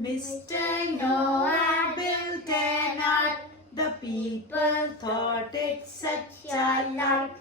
Mr. Noah built an ark. The people thought it such a lark.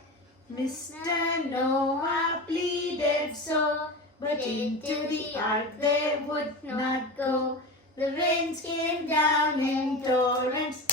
Mr. Noah pleaded so, but into the ark they would not go. The rains came down in torrents.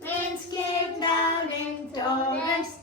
Rains came down in torrents.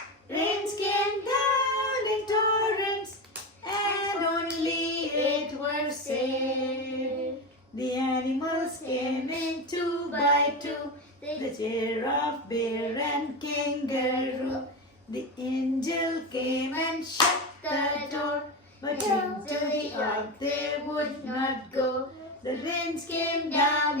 Rains came down in torrents, and only 8 were saved. The animals came in 2 by 2, the giraffe, bear and kangaroo. The angel came and shut the door, but into the ark they would not go. The rains came down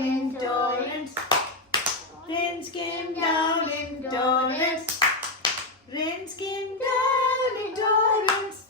in torrents. Rains came down in torrents. Rains came down in torrents,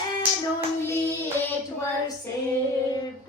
and only 8 were saved.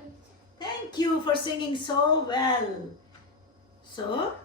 Thank you for singing so well. So,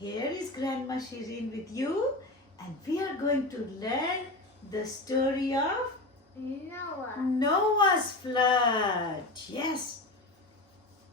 here is Grandma Shireen with you, and we are going to learn the story of Noah's flood. Yes.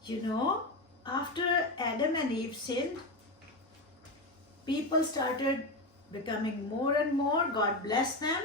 You know, after Adam and Eve sinned, people started becoming more and more. God blessed them,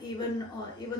even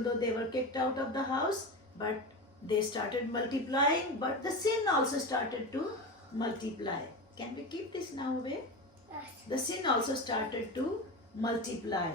though they were kicked out of the house, but they started multiplying. But the sin also started to multiply. Can we keep this now away? Yes. The sin also started to multiply,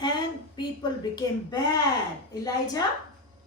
and people became bad. Elijah,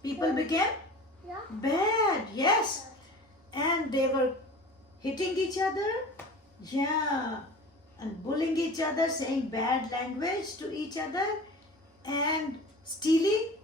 people became bad. Yes, and they were hitting each other. Yeah. And bullying each other, saying bad language to each other, and stealing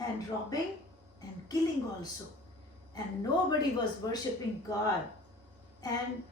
and robbing and killing also. And nobody was worshipping God. And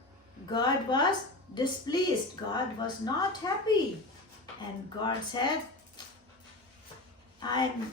God was displeased. God was not happy. And God said, I'm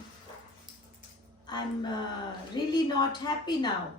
really not happy now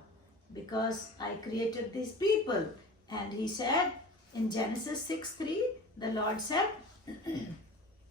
because I created these people. And he said, in Genesis 6:3, the Lord said,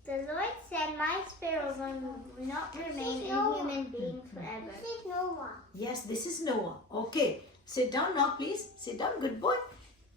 The Lord said, my spirit will not remain in human being forever. This is Noah. Yes, this is Noah. Okay, sit down now, please. Sit down, good boy.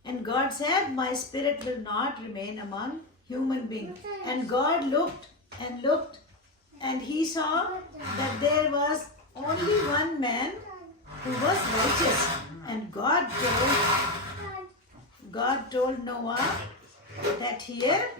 And God said, my spirit will not remain among human beings. And God looked and looked, and he saw that there was only one man who was righteous. And God told Noah that here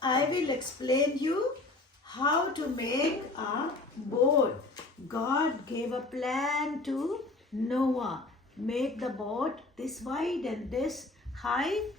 I will explain you how to make a boat. God gave a plan to Noah. Make the boat this wide and this high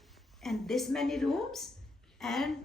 and this many rooms. And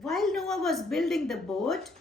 while Noah was building the boat,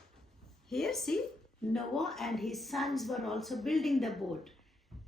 here see, Noah and his sons were also building the boat.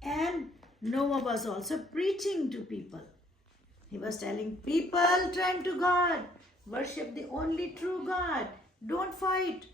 And Noah was also preaching to people. He was telling people, turn to God, worship the only true God. Don't fight,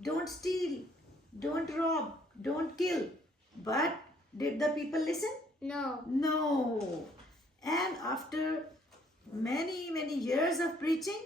don't steal, don't rob, don't kill. But did the people listen? No. No. And after many years of preaching,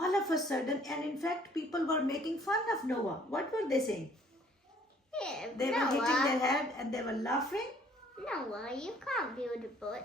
all of a sudden, and in fact, people were making fun of Noah. What were they saying? Yeah, they were hitting their head and they were laughing. Noah, you can't build a boat.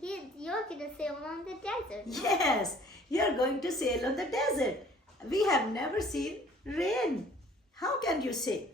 You're going to sail on the desert. Yes, you're going to sail on the desert. We have never seen rain. How can you say?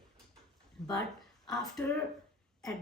But at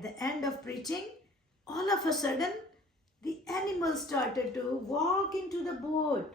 the end of preaching, all of a sudden, the animals started to walk into the boat.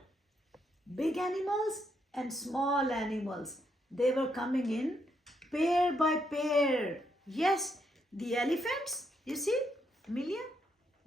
Big animals and small animals. They were coming in pair by pair. Yes, the elephants, you see, Amelia?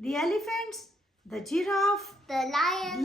The elephants, the giraffe, the lion,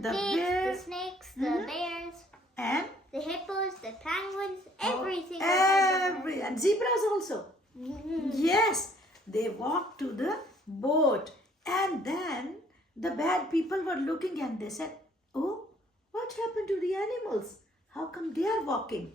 the pigs, bear, the snakes, the bears, and the hippos, the penguins, everything. And zebras also. Mm-hmm. Yes, they walked to the boat, and then the bad people were looking and they said, oh, what happened to the animals? How come they are walking?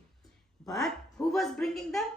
But who was bringing them?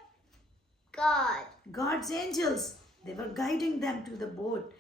God. God's angels. They were guiding them to the boat.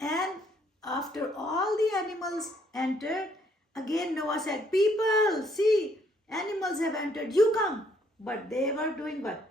And after all the animals entered, again Noah said, people, see, animals have entered, you come. But they were doing what?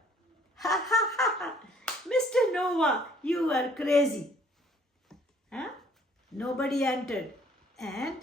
Ha ha ha ha. Mr. Noah, you are crazy. Huh? Nobody entered. And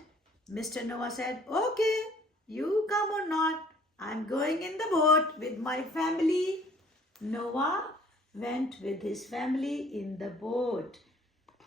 Mr. Noah said, okay, you come or not, I'm going in the boat with my family. Noah went with his family in the boat.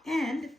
And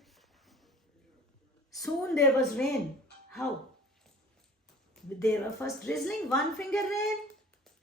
soon there was rain. How? There were first drizzling, 1 finger rain,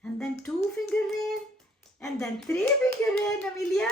and then 2 finger rain, and then 3 finger rain, Amelia,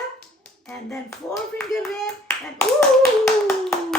and then 4 finger rain, and ooh,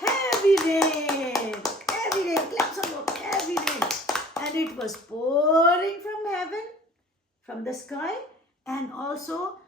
heavy rain, clap some more, heavy rain. And it was pouring from heaven, from the sky, and also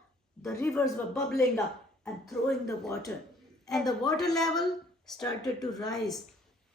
the rivers were bubbling up and throwing the water. And the water level started to rise.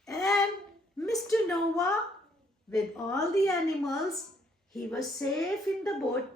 And Mr. Noah, with all the animals, he was safe in the boat,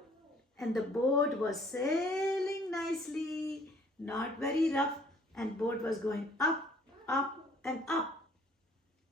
and the boat was sailing nicely, not very rough, and boat was going up, up, and up.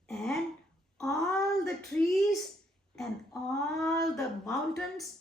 And all the trees and all the mountains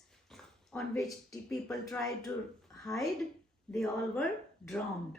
on which the people tried to hide, they all were drowned.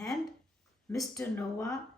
And Mr. Noah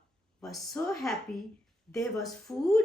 was so happy. There was food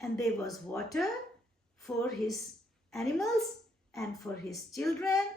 and there was water for his animals and for his children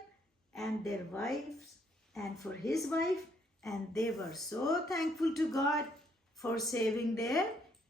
and their wives and for his wife, and they were so thankful to God for saving their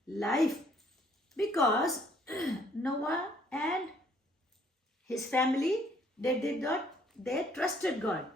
life, because Noah and his family, they trusted God.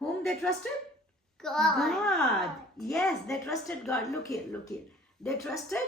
Whom they trusted? God. Yes, they trusted God. Look here. They trusted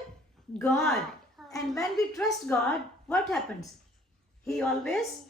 God. And when we trust God, what happens? He always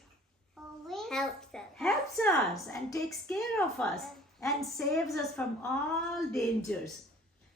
helps us and takes care of us and saves us from all dangers.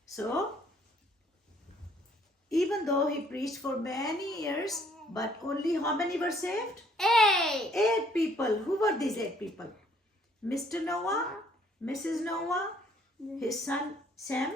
So, even though he preached for many years, but only how many were saved? 8. 8 people. Who were these 8 people? Mr. Noah, Mrs. Noah, his son Shem,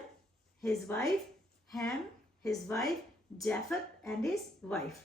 his wife Ham, his wife Japheth, and his wife.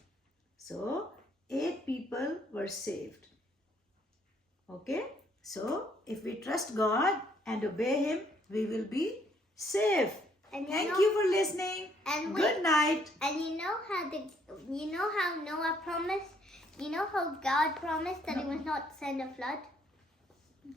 So 8 people were saved. Okay, so if we trust God and obey Him, we will be safe. And Thank you for listening. And good night. And you know how Noah promised? You know how God promised that He would not send a flood?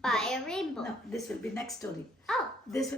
By a rainbow. No, this will be next story. Oh. This will